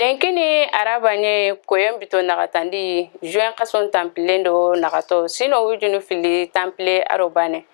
Denkini arabanye koyen bito nakatandi juin kason tampilendo nakato sino wujunu fili tample arobane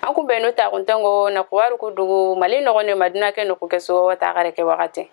anku benu ta kuntango na kuwaru kudugu mali nogone maduna ke no kukeso wata gareke wakati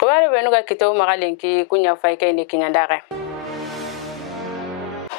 kuwaru benu ga kito magalenki kunya faike ni kinyandare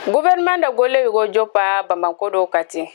gouvernement da gole yugo jopa bambankodo kati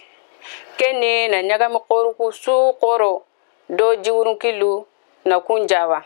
kene na nyaga mkoruku su koro do jiwurun kilu na kunjawa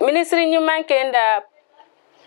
ministri nyuman kenda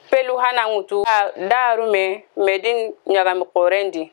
pelu hana ngutu darume medin nyaga mkorendi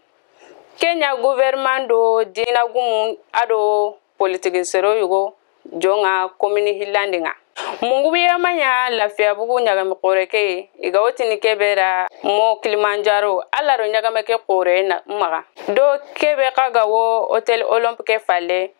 Kenya gouvernement do dina gumu ado politique sero yugo jonga komini hilandinga mungu yamanya lafia bugu nyaga mkoreke igawoti ni kebera mo Kilimanjaro alaro nyaga make kore na maga do kebe kagawo hotel olympique fale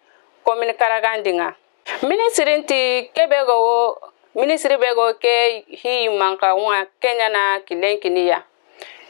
komini karagandinga ministrinti kebe gawo ministri bego ke hi manka wa Kenya na kilenkiniya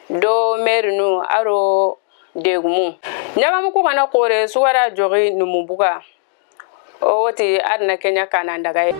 do merinu aro degumu nyaga muko kana kore suwara jogi numumbuga o woti adna Kenya kana ndaga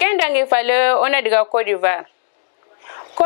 kendangi fale ona diga Côte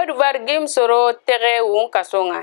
d'Ivoire gim soro tere won kasonga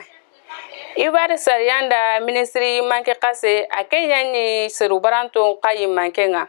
Ivoire sarianda ministri manke kase akenya ni serubaranto kayi mankenga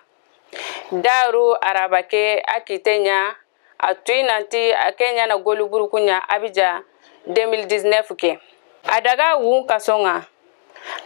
daru arabake akitenya atuinanti akenya na goluburu kunya abija 2019 ke adaga wun kasonga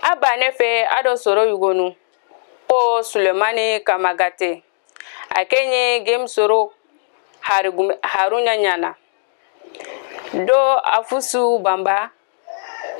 abane fe ado soro yugonu ko Sulemani Kamagate akenye game soro harunya nyana do afusu bamba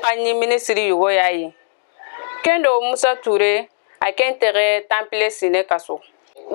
kanyi ministri yugo yayi kendo Musa Touré akentere temple sine kaso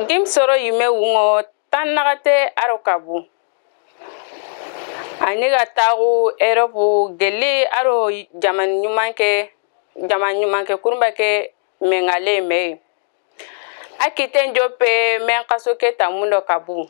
game soro yume wungo tanagate arokabu aniga tagu Europe geli aro jaman nyumanke kurumba ke mengale me akiten jope men kaso ke tamundo kabu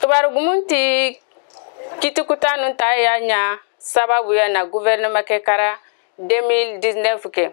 Kibaru gumunti kitukutanu tayanya sababu ya na gouvernement ke kara 2019 ke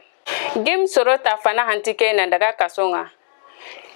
gim soro ta fana hantike na daga kasonga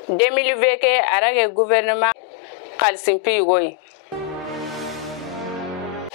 2020 ke arage gouvernement kalsimpi yugoyi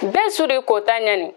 besuri kota nyani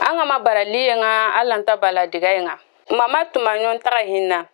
anga mabarali nga alanta bala diga nga mama tumanyon taga hinna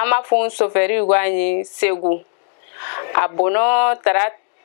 ama fun soferi gwani segu abono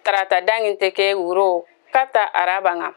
tarata dangin teke wuro kata arabanga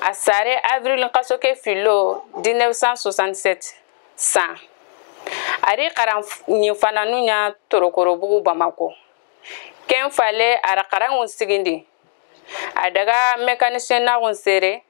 asare avril kasoke filo 1967 sa ari karam ni fananu nya torokoro bugu bamako ken fale ara karangun sigindi adaga mécanicien na onsere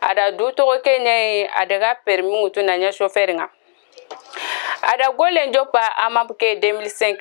ada du to kenye adaga permis mutu na nya chauffeur nga ada golen jopa amabke 2005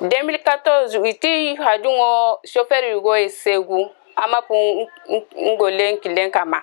2014 iti hajungo chauffeur yugo esegu amapu ngolen kilen kama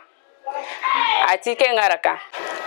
atike ngaraka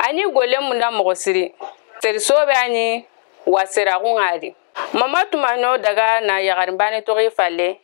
ani golen munda mogosiri tersobe ani wasera ngari mama tumano daga na yagarimbane to fale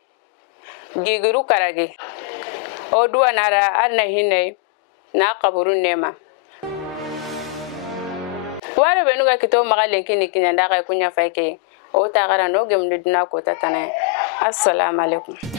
gigiru karage oduwa nara arna hinay na kaburu nema wale benuga kito magalenki ni kinyanda ka kunya faike o tagara no gemdu dina ko tatane assalamu alaikum